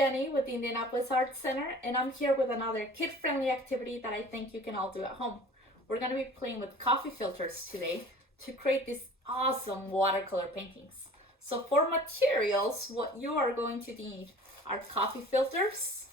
Jenny with the Indianapolis Arts Center, and I'm here with another kid-friendly activity that I think you can all do at home. We're going to be playing with coffee filters today to create these awesome watercolor paintings. So for materials, what you are going to need are coffee filters,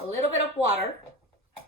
a little bit of water,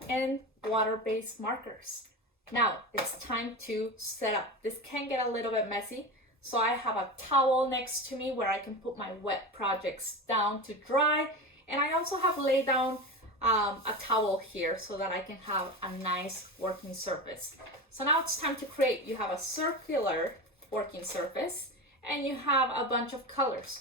and water-based markers. Now it's time to set up. This can get a little bit messy, so I have a towel next to me where I can put my wet projects down to dry, and I also have laid down a towel here so that I can have a nice working surface. So now it's time to create. You have a circular working surface and you have a bunch of colors.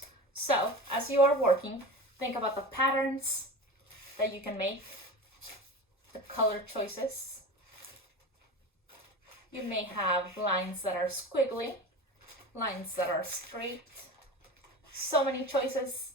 So as you are working, think about the patterns that you can make, the color choices. You may have lines that are squiggly, lines that are straight, so many choices.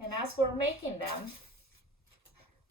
And as we're making them,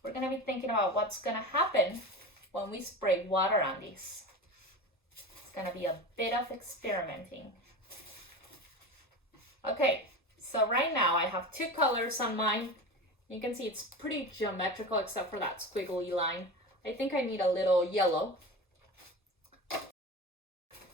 we're going to be thinking about what's going to happen when we spray water on these. It's going to be a bit of experimenting. Okay, so right now I have two colors on mine. You can see it's pretty geometrical except for that squiggly line. I think I need a little yellow.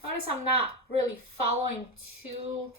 Notice I'm not really following too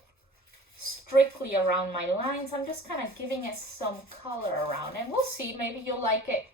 strictly around my lines. I'm just kind of giving it some color around, and we'll see, maybe you'll like it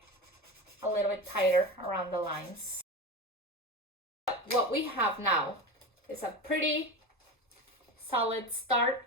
a little bit tighter around the lines. What we have now is a pretty solid start.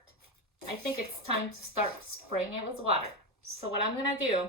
I think it's time to start spraying it with water. So what I'm gonna do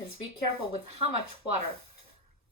is be careful with how much water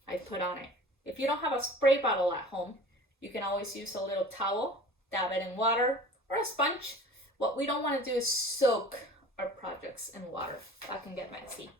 I put on it. If you don't have a spray bottle at home, you can always use a little towel, dab it in water, or a sponge. What we don't want to do is soak our projects in water. That can get messy.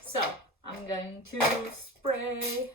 So I'm going to spray.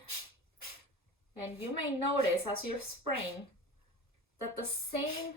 And you may notice as you're spraying that the same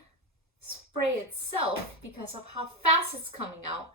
spray itself, because of how fast it's coming out,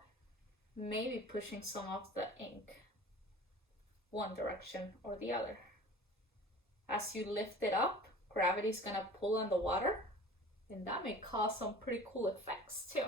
may be pushing some of the ink one direction or the other. As you lift it up, gravity's gonna pull on the water, and that may cause some pretty cool effects too.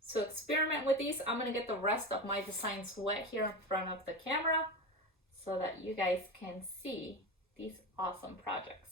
So experiment with these. I'm gonna get the rest of my designs wet here in front of the camera so that you guys can see these awesome projects.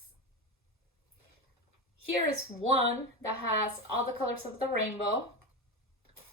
Here is one that has all the colors of the rainbow.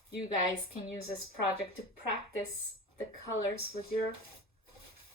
You guys can use this project to practice the colors with your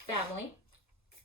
family.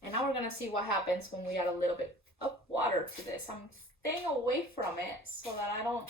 And now we're gonna see what happens when we add a little bit of water to this. I'm staying away from it so that I don't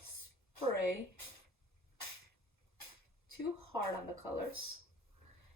spray too hard on the colors.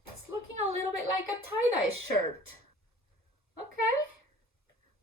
It's looking a little bit like a tie-dye shirt. Okay,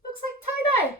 looks like tie-dye.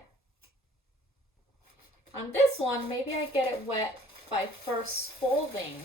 On this one, maybe I get it wet by first folding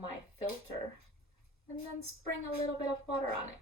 my filter and then spraying a little bit of water on it.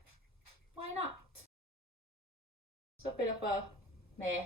Why not? It's a bit of a meh.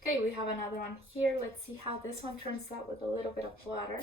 Okay, we have another one here. Let's see how this one turns out with a little bit of water.